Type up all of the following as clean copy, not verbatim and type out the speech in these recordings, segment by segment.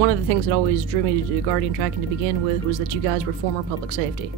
One of the things that always drew me to do guardian tracking to begin with was that you guys were former public safety.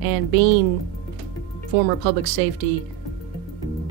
And being former public safety,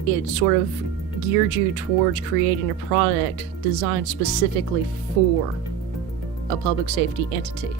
it sort of geared you towards creating a product designed specifically for a public safety entity.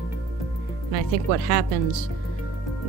And I think what happens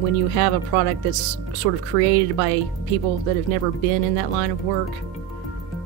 when you have a product that's sort of created by people that have never been in that line of work,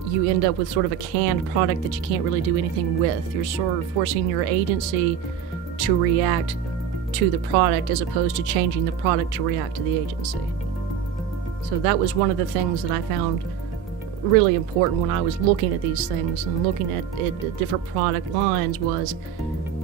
you end up with sort of a canned product that you can't really do anything with. You're sort of forcing your agency to react to the product as opposed to changing the product to react to the agency. So that was one of the things that I found really important when I was looking at these things and looking at the different product lines, was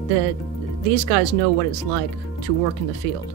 that these guys know what it's like to work in the field.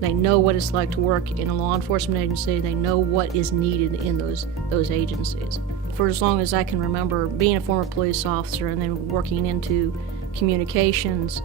They know what it's like to work in a law enforcement agency. They know what is needed in those agencies. For as long as I can remember, being a former police officer and then working into communications,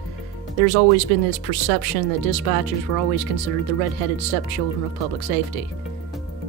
there's always been this perception that dispatchers were always considered the red-headed stepchildren of public safety,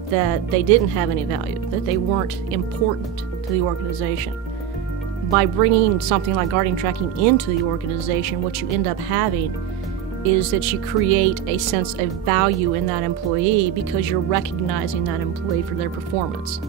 that they didn't have any value, that they weren't important to the organization. By bringing something like guardian tracking into the organization, what you end up having is that you create a sense of value in that employee because you're recognizing that employee for their performance.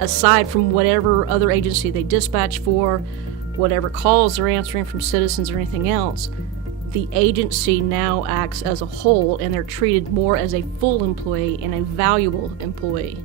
Aside from whatever other agency they dispatch for, whatever calls they're answering from citizens or anything else, the agency now acts as a whole, and they're treated more as a full employee and a valuable employee,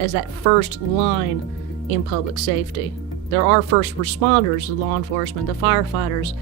as that first line in public safety. There are first responders, the law enforcement, the firefighters,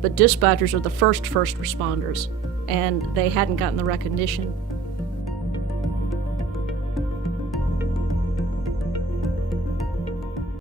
but dispatchers are the first responders, and they hadn't gotten the recognition